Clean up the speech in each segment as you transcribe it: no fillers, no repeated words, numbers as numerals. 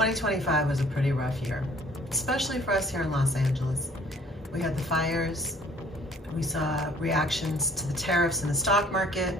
2025 was a pretty rough year, especially for us here in Los Angeles. We had the fires, we saw reactions to the tariffs in the stock market,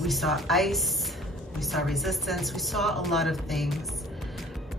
we saw ICE, we saw resistance, we saw a lot of things,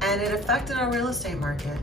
and it affected our real estate market.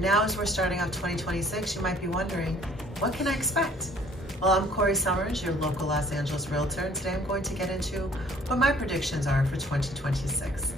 Now as we're starting off 2026, you might be wondering, what can I expect? Well, I'm Corrie Sommers, your local Los Angeles realtor, and today I'm going to get into what my predictions are for 2026.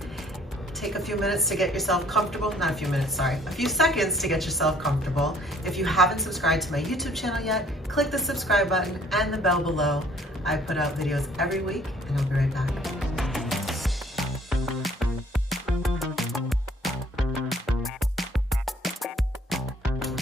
Take a few minutes to get yourself comfortable, not a few minutes, sorry, a few seconds to get yourself comfortable. If you haven't subscribed to my YouTube channel yet, click the subscribe button and the bell below. I put out videos every week, and I'll be right back.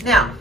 Now,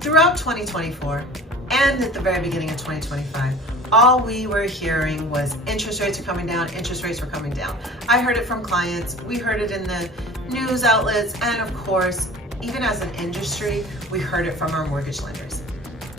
throughout 2024 and at the very beginning of 2025, all we were hearing was interest rates are coming down, interest rates were coming down. I heard it from clients, we heard it in the news outlets, and of course, even as an industry, we heard it from our mortgage lenders.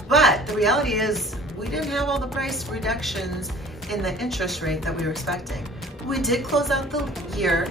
But the reality is, we didn't have all the price reductions in the interest rate that we were expecting. We did close out the year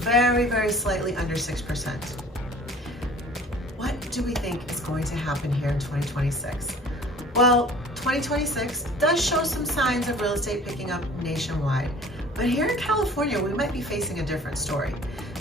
very, very slightly under 6%. What do we think is going to happen here in 2026? Well, 2026 does show some signs of real estate picking up nationwide, but here in California, we might be facing a different story.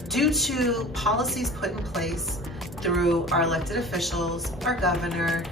Due to policies put in place through our elected officials, our governor,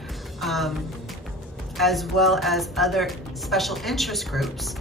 as well as other special interest groups,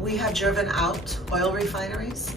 we have driven out oil refineries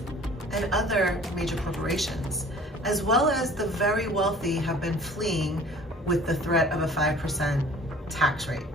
and other major corporations, as well as the very wealthy have been fleeing with the threat of a 5% tax rate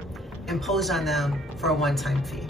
imposed on them for a one-time fee.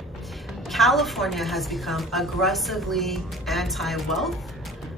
California has become aggressively anti-wealth,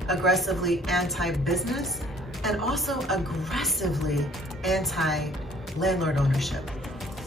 aggressively anti-business, and also aggressively anti-landlord ownership.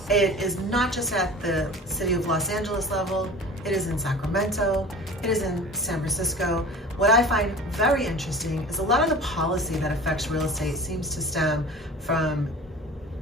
It is not just at the city of Los Angeles level, it is in Sacramento, it is in San Francisco. What I find very interesting is a lot of the policy that affects real estate seems to stem from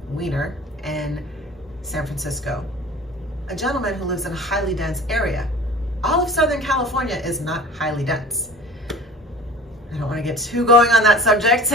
Wiener in San Francisco, a gentleman who lives in a highly dense area. All of Southern California is not highly dense. I don't want to get too going on that subject,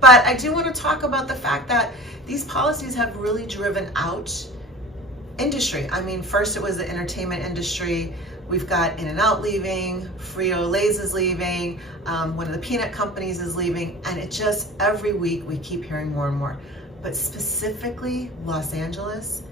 but I do want to talk about the fact that these policies have really driven out industry. I mean, first it was the entertainment industry. We've got In-N-Out leaving, Frito-Lay's is leaving, one of the peanut companies is leaving, and it just, every week we keep hearing more and more. But specifically Los Angeles,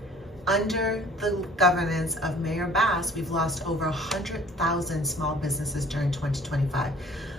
under the governance of Mayor Bass, we've lost over 100,000 small businesses during 2025.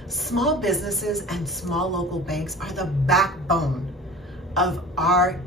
Small businesses and small local banks are the backbone of our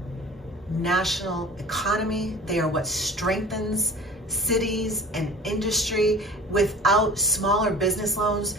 national economy. They are what strengthens cities and industry. Without smaller business loans,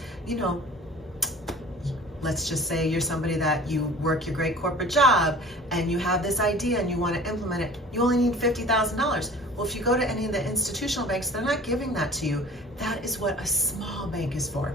let's just say you're somebody that you work your great corporate job and you have this idea and you want to implement it. You only need $50,000. Well, if you go to any of the institutional banks, they're not giving that to you. That is what a small bank is for.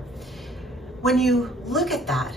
When you look at that,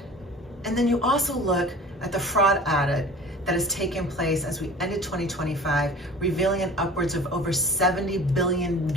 and then you also look at the fraud audit that has taken place as we ended 2025, revealing an upwards of over $70 billion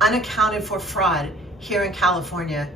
unaccounted for fraud here in California,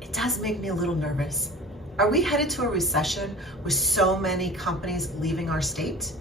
it does make me a little nervous. Are we headed to a recession with so many companies leaving our state?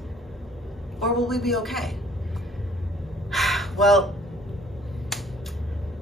Or will we be okay? Well,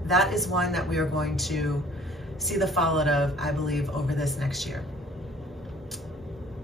that is one that we are going to see the fallout of, I believe, over this next year.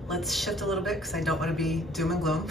Let's shift a little bit because I don't want to be doom and gloom.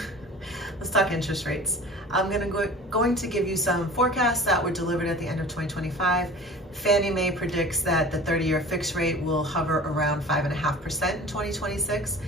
Let's talk interest rates. I'm going to give you some forecasts that were delivered at the end of 2025. Fannie Mae predicts that the 30-year fixed rate will hover around 5.5% in 2026.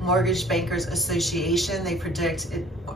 Mortgage Bankers Association, they predict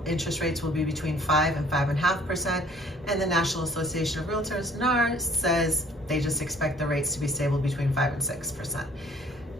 interest rates will be between 5 and 5.5%. And the National Association of Realtors, NAR, says they just expect the rates to be stable between 5 and 6%.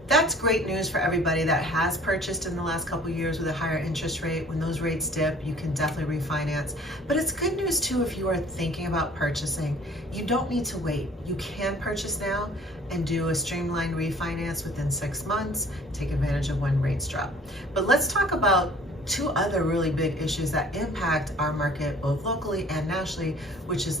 That's great news for everybody that has purchased in the last couple years with a higher interest rate. When those rates dip, you can definitely refinance. But it's good news too if you are thinking about purchasing. You don't need to wait. You can purchase now and do a streamlined refinance within 6 months. Take advantage of when rates drop. But let's talk about two other really big issues that impact our market both locally and nationally, which is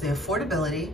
the affordability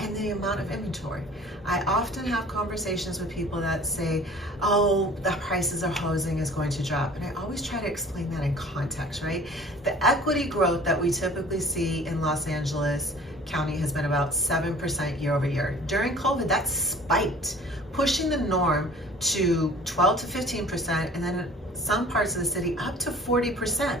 and the amount of inventory. I often have conversations with people that say, oh, the prices of housing is going to drop. And I always try to explain that in context, right? The equity growth that we typically see in Los Angeles County has been about 7% year over year. During COVID, that spiked, pushing the norm to 12 to 15%, and then in some parts of the city up to 40%.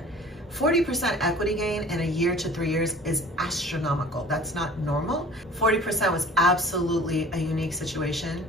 40% equity gain in a year to 3 years is astronomical. That's not normal. 40% was absolutely a unique situation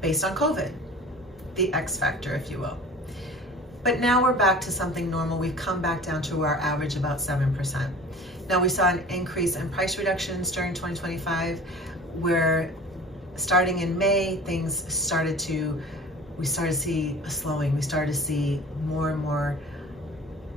based on COVID, the X factor, if you will. But now we're back to something normal. We've come back down to our average about 7%. Now we saw an increase in price reductions during 2025, where starting in May, we started to see a slowing. We started to see more and more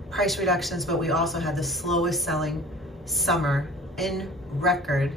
price reductions, but we also had the slowest selling summer in record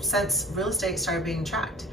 since real estate started being tracked.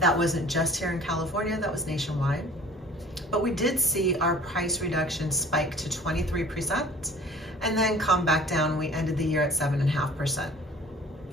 That wasn't just here in California, that was nationwide. But we did see our price reduction spike to 23% and then come back down. We ended the year at 7.5%.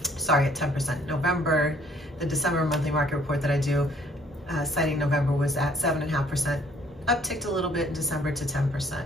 Sorry, at 10%. November, the December monthly market report that I do, citing November, was at 7.5%. Upticked a little bit in December to 10%.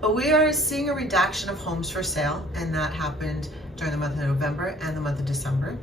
But we are seeing a reduction of homes for sale, and that happened during the month of November and the month of December.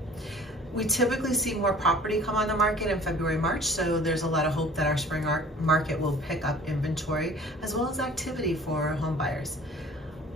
We typically see more property come on the market in February, March, so there's a lot of hope that our spring market will pick up inventory as well as activity for home buyers.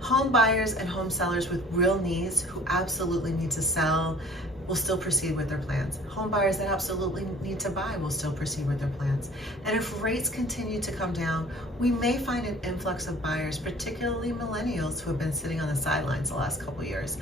Home buyers and home sellers with real needs who absolutely need to sell will still proceed with their plans. Home buyers that absolutely need to buy will still proceed with their plans. And if rates continue to come down, we may find an influx of buyers, particularly millennials who have been sitting on the sidelines the last couple of years.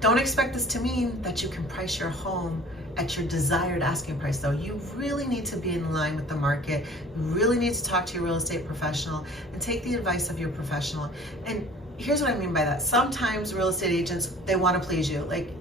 Don't expect this to mean that you can price your home at your desired asking price, though. You really need to be in line with the market. You really need to talk to your real estate professional and take the advice of your professional. And here's what I mean by that. Sometimes real estate agents, they want to please you. Like,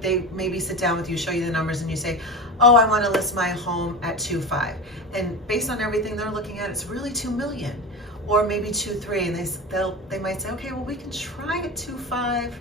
they maybe sit down with you, show you the numbers, and you say, oh, I want to list my home at 2.5. And based on everything they're looking at, it's really 2 million or maybe 2.3. And they might say, okay, well, we can try at 2.5.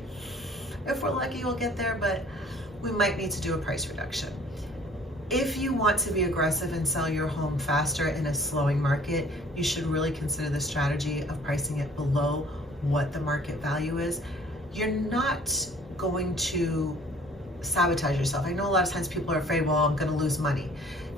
If we're lucky, we'll get there, but we might need to do a price reduction. If you want to be aggressive and sell your home faster in a slowing market, you should really consider the strategy of pricing it below what the market value is. You're not going to sabotage yourself. I know a lot of times people are afraid, well, I'm going to lose money.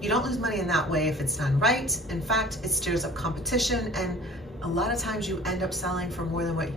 You don't lose money in that way if it's done right. In fact, it stirs up competition, and a lot of times you end up selling for more than what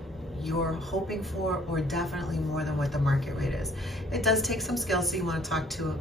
you're hoping for, or definitely more than what the market rate is. It does take some skill, so you want to talk to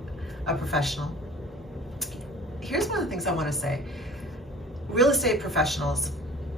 a professional. Here's one of the things I want to say. Real estate professionals,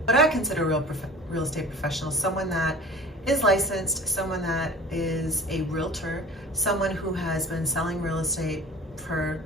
what I consider real estate professionals, someone that is licensed, someone that is a realtor, someone who has been selling real estate for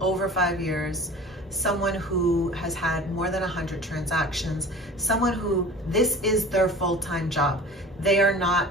over 5 years, someone who has had more than 100 transactions, someone who this is their full-time job. They are not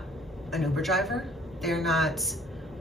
an Uber driver. They're not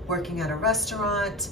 working at a restaurant,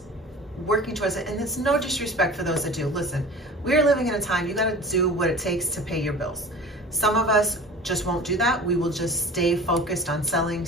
working towards it. And it's no disrespect for those that do. Listen, we're living in a time you got to do what it takes to pay your bills. Some of us just won't do that. We will just stay focused on selling,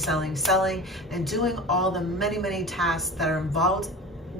and doing all the many tasks that are involved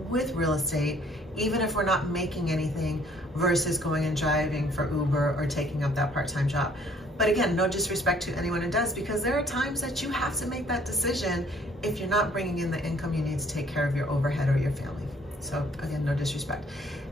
with real estate, even if we're not making anything, versus going and driving for Uber or taking up that part-time job. But again, no disrespect to anyone who does, because there are times that you have to make that decision if you're not bringing in the income you need to take care of your overhead or your family. So again, no disrespect.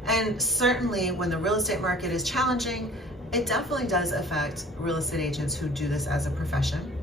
And certainly when the real estate market is challenging, it definitely does affect real estate agents who do this as a profession.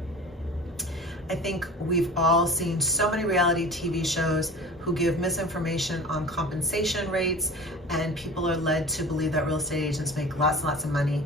I think we've all seen so many reality TV shows who give misinformation on compensation rates, and people are led to believe that real estate agents make lots and lots of money.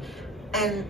And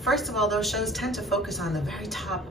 first of all, those shows tend to focus on the very top,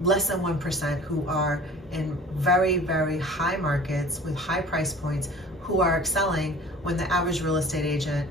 less than 1%, who are in very high markets with high price points, who are excelling when the average real estate agent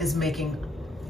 is making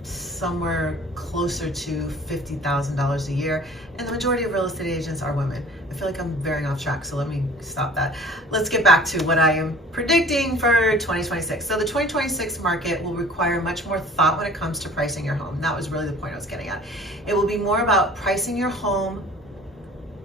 somewhere closer to $50,000 a year, and the majority of real estate agents are women. I feel like I'm veering off track, so let me stop that. Let's get back to what I am predicting for 2026. So the 2026 market will require much more thought when it comes to pricing your home. That was really the point I was getting at. It will be more about pricing your home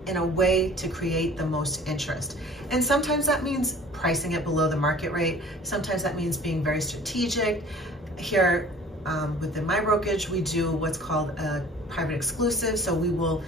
in a way to create the most interest. And sometimes that means pricing it below the market rate. Sometimes that means being very strategic. Here within my brokerage, we do what's called a private exclusive. So we will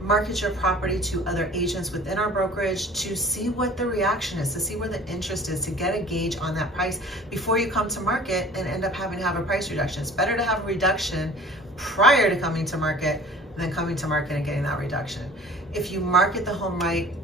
market your property to other agents within our brokerage to see what the reaction is, to see where the interest is, to get a gauge on that price before you come to market and end up having to have a price reduction. It's better to have a reduction prior to coming to market than coming to market and getting that reduction. If you market the home right,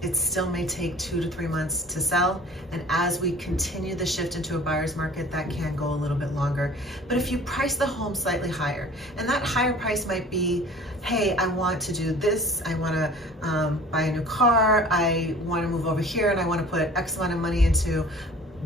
it still may take 2 to 3 months to sell. And as we continue the shift into a buyer's market, that can go a little bit longer. But if you price the home slightly higher, and that higher price might be, hey, I want to do this, I want to buy a new car, I want to move over here, and I want to put X amount of money into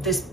this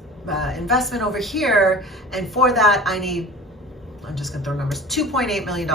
investment over here, and for that I need, I'm just gonna throw numbers, $2.8 million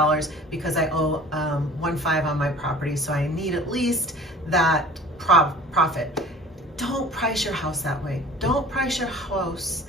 because I owe 1.5 on my property, so I need at least that profit. Don't price your house that way. Don't price your house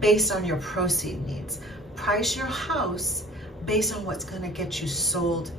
based on your proceed needs. Price your house based on what's gonna get you sold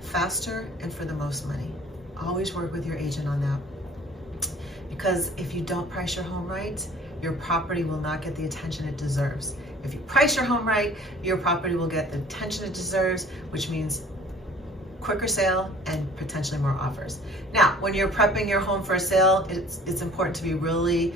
faster and for the most money. Always work with your agent on that. Because if you don't price your home right, your property will not get the attention it deserves. If you price your home right, your property will get the attention it deserves, which means quicker sale and potentially more offers. Now, when you're prepping your home for a sale, it's important to be really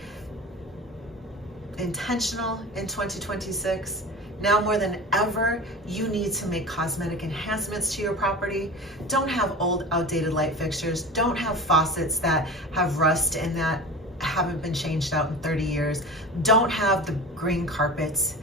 intentional in 2026. Now more than ever, you need to make cosmetic enhancements to your property. Don't have old, outdated light fixtures. Don't have faucets that have rust and that haven't been changed out in 30 years. Don't have the green carpets.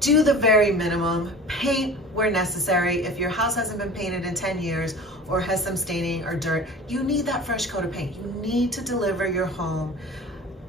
Do the very minimum. Paint where necessary. If your house hasn't been painted in 10 years or has some staining or dirt, you need that fresh coat of paint. You need to deliver your home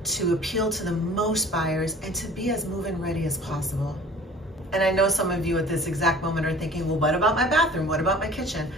to appeal to the most buyers and to be as move-in ready as possible. And I know some of you at this exact moment are thinking, well, what about my bathroom? What about my kitchen?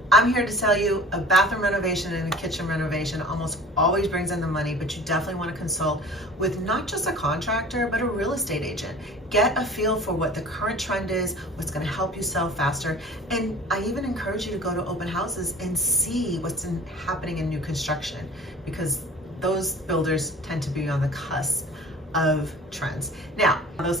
I'm here to tell you a bathroom renovation and a kitchen renovation almost always brings in the money, but you definitely want to consult with not just a contractor, but a real estate agent. Get a feel for what the current trend is, what's going to help you sell faster. And I even encourage you to go to open houses and see what's happening in new construction, because those builders tend to be on the cusp of trends. Now, those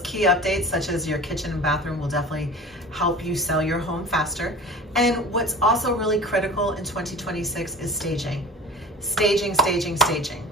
key updates such as your kitchen and bathroom will definitely help you sell your home faster. And what's also really critical in 2026 is staging. Staging, staging, staging.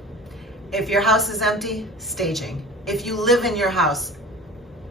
If your house is empty, staging. If you live in your house,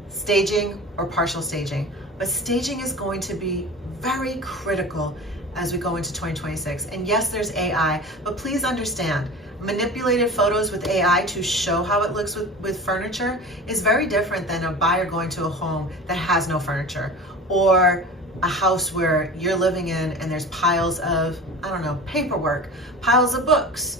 staging or partial staging. But staging is going to be very critical as we go into 2026. And yes, there's AI, but please understand, manipulated photos with AI to show how it looks with furniture is very different than a buyer going to a home that has no furniture, or a house where you're living in and there's piles of, I don't know, paperwork, piles of books,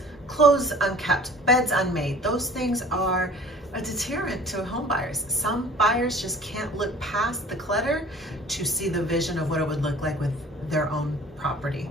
clothes unkept, beds unmade. Those things are a deterrent to home buyers. Some buyers just can't look past the clutter to see the vision of what it would look like with their own property.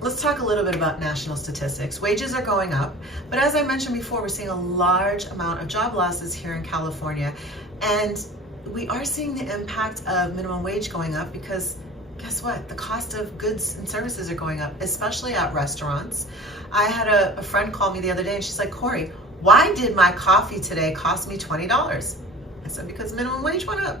Let's talk a little bit about national statistics. Wages are going up, but as I mentioned before, we're seeing a large amount of job losses here in California. And we are seeing the impact of minimum wage going up because guess what? The cost of goods and services are going up, especially at restaurants. I had a friend call me the other day and she's like, Corrie, why did my coffee today cost me $20? I said, because minimum wage went up.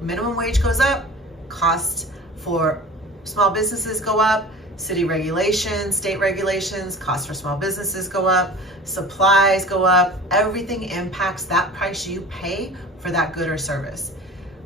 Minimum wage goes up, costs for small businesses go up, city regulations, state regulations, costs for small businesses go up, supplies go up, everything impacts that price you pay for that good or service.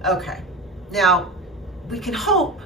Okay, now we can hope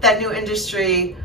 that new industry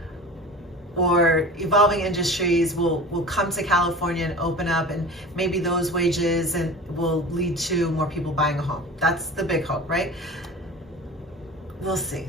or evolving industries will come to California and open up, and maybe those wages and will lead to more people buying a home. That's the big hope, right? We'll see.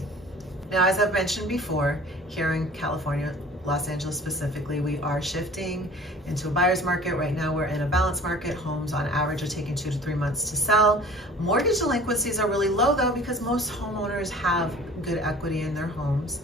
Now, as I've mentioned before, here in California, Los Angeles specifically, we are shifting into a buyer's market. Right now, we're in a balanced market. Homes on average are taking 2 to 3 months to sell. Mortgage delinquencies are really low though, because most homeowners have good equity in their homes,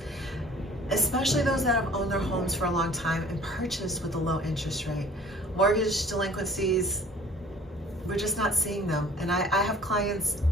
especially those that have owned their homes for a long time and purchased with a low interest rate. Mortgage delinquencies, we're just not seeing them. And I have clients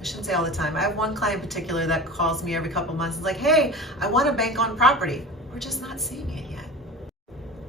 I shouldn't say all the time. I have one client in particular that calls me every couple months and is like, hey, I want to bank on property. We're just not seeing it yet.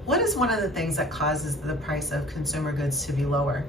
What is one of the things that causes the price of consumer goods to be lower?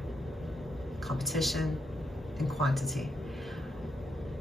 Competition and quantity.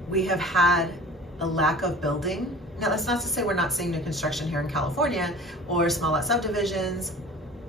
We have had a lack of building. Now, that's not to say we're not seeing new construction here in California or small lot subdivisions.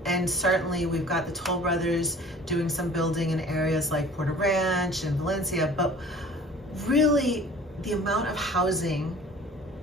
And certainly we've got the Toll Brothers doing some building in areas like Porter Ranch and Valencia, but really the amount of housing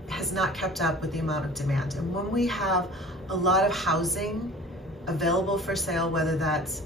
has not kept up with the amount of demand. And when we have a lot of housing available for sale, whether that's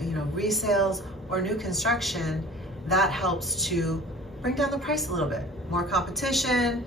resales or new construction, that helps to bring down the price a little bit. More competition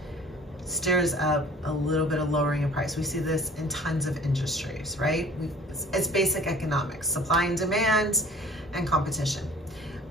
stirs up a little bit of lowering in price. We see this in tons of industries, right? It's basic economics, supply and demand and competition.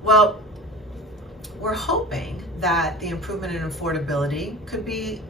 Well, we're hoping that the improvement in affordability could be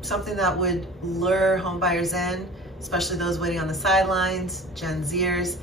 something that would lure home buyers in, especially those waiting on the sidelines, Gen Zers.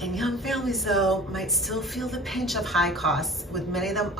And young families, though, might still feel the pinch of high costs, with many of them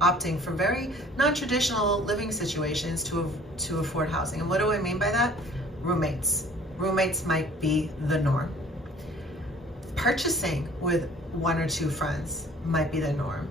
opting for very non-traditional living situations to afford housing. And what do I mean by that? Roommates. Roommates might be the norm. Purchasing with one or two friends might be the norm.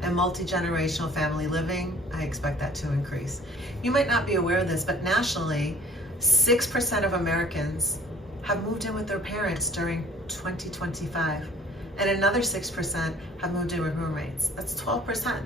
And multi-generational family living, I expect that to increase. You might not be aware of this, but nationally, 6% of Americans have moved in with their parents during 2025. And another 6% have moved in with roommates. That's 12%.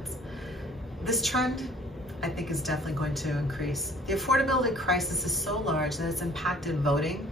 This trend, I think, is definitely going to increase. The affordability crisis is so large that it's impacted voting.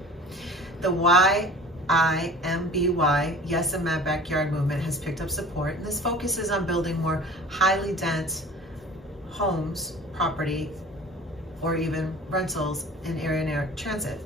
The YIMBY, Yes in My Backyard movement, has picked up support, and this focuses on building more highly dense homes, property, or even rentals in area near transit.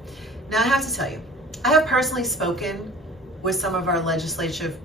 Now, I have to tell you, I have personally spoken with some of our legislative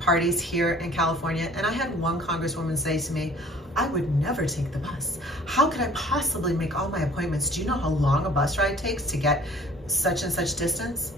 parties here in California, and I had one congresswoman say to me, I would never take the bus. How could I possibly make all my appointments? Do you know how long a bus ride takes to get such and such distance?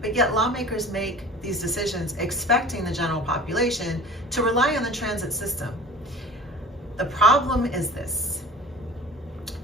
But yet lawmakers make these decisions expecting the general population to rely on the transit system. The problem is this.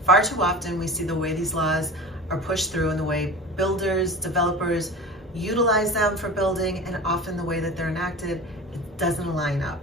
Far too often we see the way these laws are pushed through and the way builders, developers utilize them for building, and often the way that they're enacted, it doesn't line up.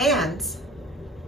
And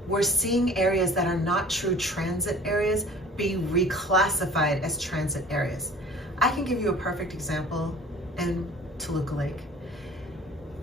we're seeing areas that are not true transit areas be reclassified as transit areas. I can give you a perfect example in Toluca Lake.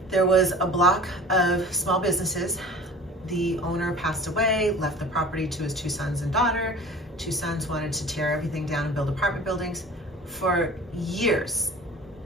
There was a block of small businesses. The owner passed away, left the property to his two sons and daughter. Two sons wanted to tear everything down and build apartment buildings for years.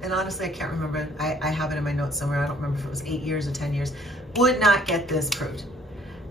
And honestly, I can't remember. I have it in my notes somewhere. I don't remember if it was 8 years or 10 years. Would not get this approved.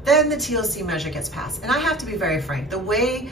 Then the TLC measure gets passed. And I have to be very frank. The way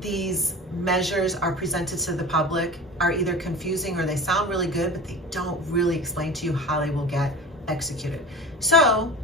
these measures are presented to the public are either confusing or they sound really good, but they don't really explain to you how they will get executed. So,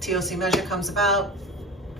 TLC measure comes about,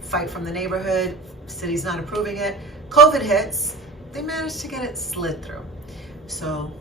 fight from the neighborhood, city's not approving it. COVID hits, they managed to get it slid through. So,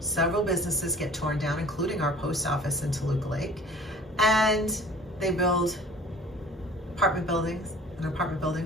several businesses get torn down, including our post office in Toluca Lake, and they build apartment buildings,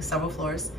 several floors,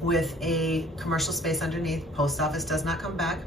with a commercial space underneath. Post office does not come back.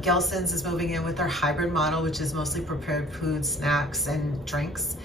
Gelson's is moving in with their hybrid model, which is mostly prepared food, snacks, and drinks.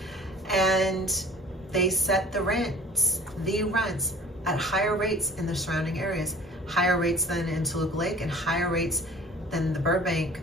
And they set the rents at higher rates in the surrounding areas, higher rates than in Toluca Lake and higher rates than the Burbank,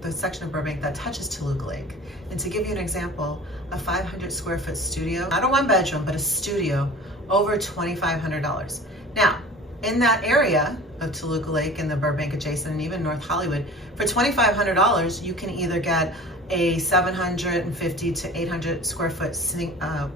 the section of Burbank that touches Toluca Lake. And to give you an example, a 500 square foot studio, not a one bedroom, but a studio, over $2,500. Now, in that area of Toluca Lake and the Burbank adjacent and even North Hollywood, for $2,500, you can either get a 750 to 800 square foot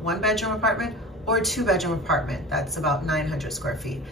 one bedroom apartment or a two bedroom apartment that's about 900 square feet.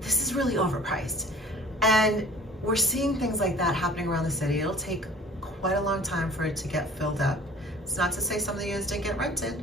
This is really overpriced. And we're seeing things like that happening around the city. It'll take quite a long time for it to get filled up. It's not to say some of the units didn't get rented,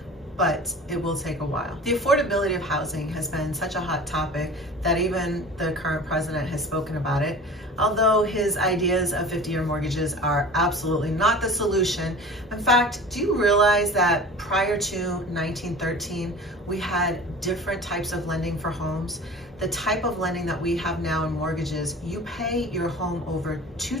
but it will take a while. The affordability of housing has been such a hot topic that even the current president has spoken about it. Although his ideas of 50-year mortgages are absolutely not the solution. In fact, do you realize that prior to 1913, we had different types of lending for homes? The type of lending that we have now in mortgages, you pay your home over 2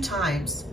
times,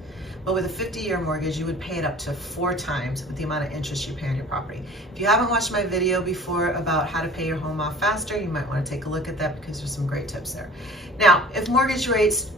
but with a 50-year mortgage, you would pay it up to 4 times with the amount of interest you pay on your property. If you haven't watched my video before about how to pay your home off faster, you might want to take a look at that because there's some great tips there. Now, if mortgage rates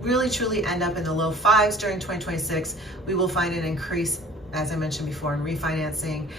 really truly end up in the low 5s during 2026, we will find an increase, as I mentioned before, in refinancing.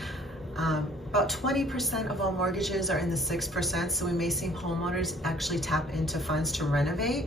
About 20% of all mortgages are in the 6%, so we may see homeowners actually tap into funds to renovate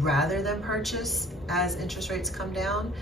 rather than purchase as interest rates come down,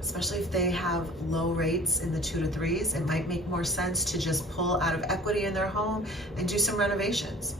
especially if they have low rates in the 2 to 3s. It might make more sense to just pull out of equity in their home and do some renovations.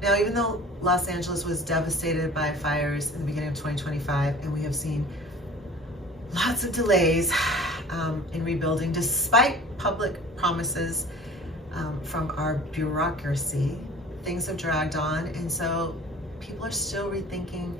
Now, even though Los Angeles was devastated by fires in the beginning of 2025, and we have seen lots of delays in rebuilding, despite public promises from our bureaucracy, things have dragged on, and so people are still rethinking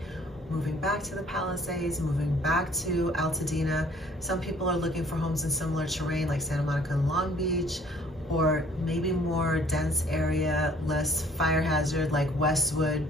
moving back to the Palisades, moving back to Altadena. Some people are looking for homes in similar terrain like Santa Monica and Long Beach, or maybe more dense area, less fire hazard like Westwood.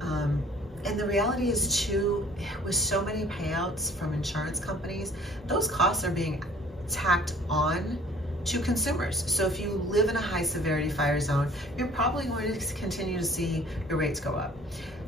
And the reality is too, with so many payouts from insurance companies, those costs are being tacked on to consumers. So if you live in a high severity fire zone, you're probably going to continue to see your rates go up.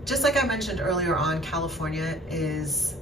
Just like I mentioned earlier on, California is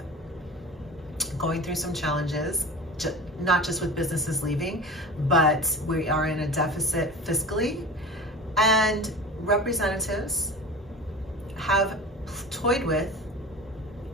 going through some challenges, not just with businesses leaving, but we are in a deficit fiscally, and representatives have toyed with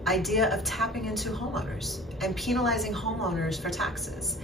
idea of tapping into homeowners and penalizing homeowners for taxes.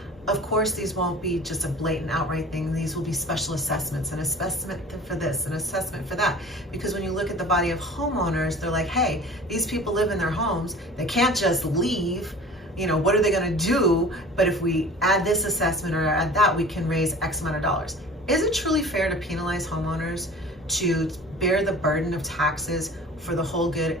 Of course, these won't be just a blatant outright thing. These will be special assessments, an assessment for this, an assessment for that. Because when you look at the body of homeowners, they're like, hey, these people live in their homes. They can't just leave. You know, what are they going to do? But if we add this assessment or add that, we can raise X amount of dollars. Is it truly fair to penalize homeowners to bear the burden of taxes for the whole good,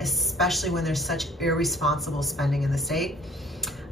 especially when there's such irresponsible spending in the state?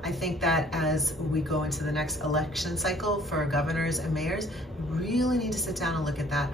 I think that as we go into the next election cycle for governors and mayors, you really need to sit down and look at that.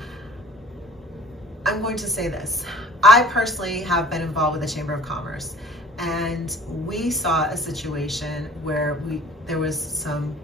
I'm going to say this. I personally have been involved with the Chamber of Commerce, and we saw a situation where there was some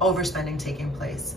overspending taking place.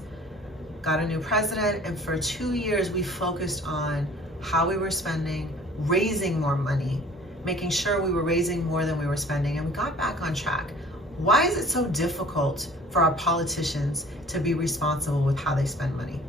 Got a new president, and for 2 years we focused on how we were spending, raising more money, making sure we were raising more than we were spending, and we got back on track. Why is it so difficult for our politicians to be responsible with how they spend money?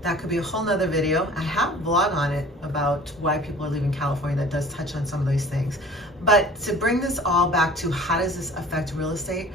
That could be a whole nother video. I have a blog on it about why people are leaving California that does touch on some of these things. But to bring this all back to how does this affect real estate,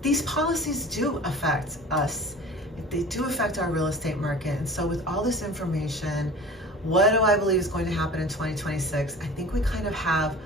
these policies do affect us. They do affect our real estate market. And so with all this information, what do I believe is going to happen in 2026? I think we kind of have,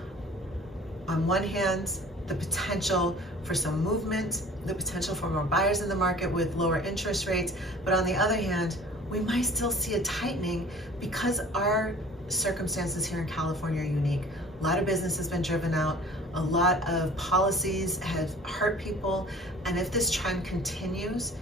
on one hand, the potential for some movement, the potential for more buyers in the market with lower interest rates. But on the other hand, we might still see a tightening because our circumstances here in California are unique. A lot of business has been driven out. A lot of policies have hurt people. And if this trend continues,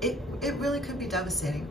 it really could be devastating.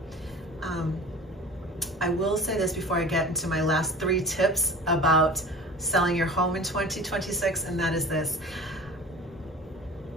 I will say this before I get into my last 3 tips about selling your home in 2026, and that is this.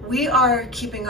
I'm keeping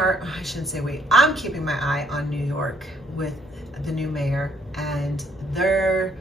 my eye on New York with the new mayor and their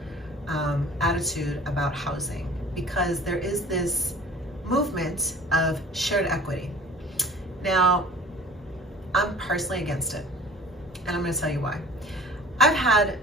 attitude about housing, because there is this movement of shared equity. Now, I'm personally against it, and I'm going to tell you why. I've had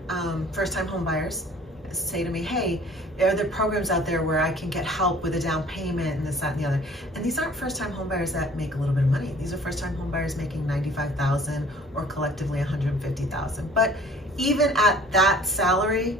first-time home buyers say to me, hey, are there programs out there where I can get help with a down payment and this, that, and the other? And these aren't first-time home buyers that make a little bit of money. These are first-time home buyers making $95,000 or collectively $150,000. But even at that salary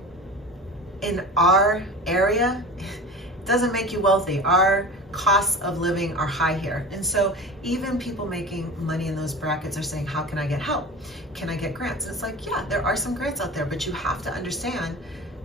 in our area, it doesn't make you wealthy. Our costs of living are high here. And so even people making money in those brackets are saying, how can I get help? Can I get grants? It's like, yeah, there are some grants out there, but you have to understand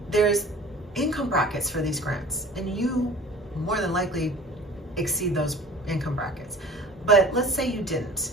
there's income brackets for these grants, and you more than likely exceed those income brackets. But let's say you didn't.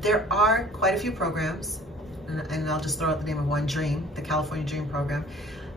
There are quite a few programs, and I'll just throw out the name of one, DREAM, the California DREAM program,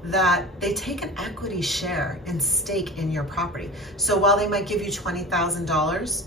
that they take an equity share and stake in your property. So while they might give you $20,000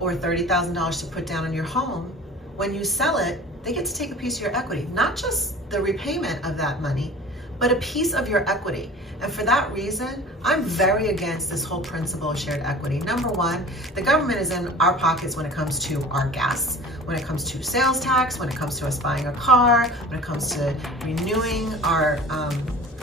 or $30,000 to put down on your home, when you sell it, they get to take a piece of your equity, not just the repayment of that money, but a piece of your equity. And for that reason, I'm very against this whole principle of shared equity. Number one, the government is in our pockets when it comes to our gas, when it comes to sales tax, when it comes to us buying a car, when it comes to renewing our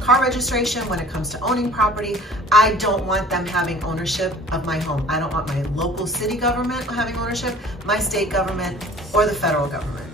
car registration, when it comes to owning property. I don't want them having ownership of my home. I don't want my local city government having ownership, my state government, or the federal government.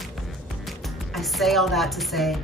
I say all that to say,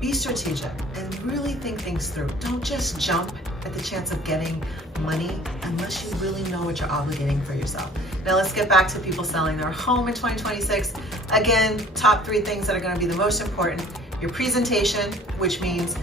be strategic and really think things through. Don't just jump at the chance of getting money unless you really know what you're obligating for yourself. Now let's get back to people selling their home in 2026. Again, top 3 things that are going to be the most important: your presentation, which means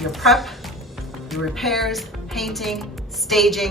your prep, your repairs, painting, staging,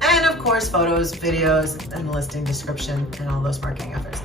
and of course photos, videos, and listing description, and all those marketing efforts.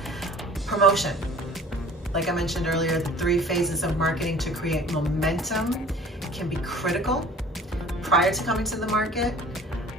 Promotion. Like I mentioned earlier, the 3 phases of marketing to create momentum can be critical prior to coming to the market.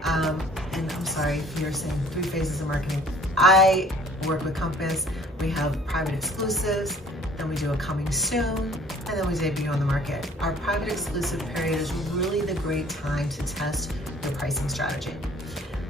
And I'm sorry if you're saying 3 phases of marketing. I work with Compass. We have private exclusives, then we do a coming soon, and then we debut on the market. Our private exclusive period is really the great time to test your pricing strategy.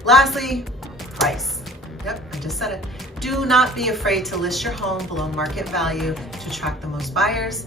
Lastly, price. Yep, I just said it. Do not be afraid to list your home below market value to attract the most buyers.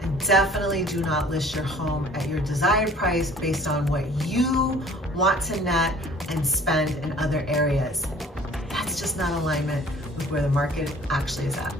And definitely do not list your home at your desired price based on what you want to net and spend in other areas. That's just not alignment with where the market actually is at.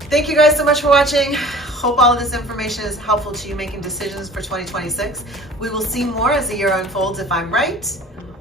Thank you guys so much for watching. Hope all of this information is helpful to you making decisions for 2026. We will see more as the year unfolds if I'm right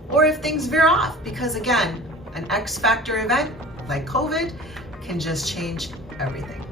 or if things veer off, because again, an X factor event like COVID can just change everything.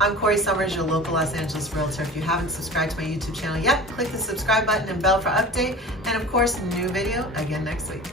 I'm Corrie Sommers, your local Los Angeles realtor. If you haven't subscribed to my YouTube channel yet, click the subscribe button and bell for update. And of course, new video again next week.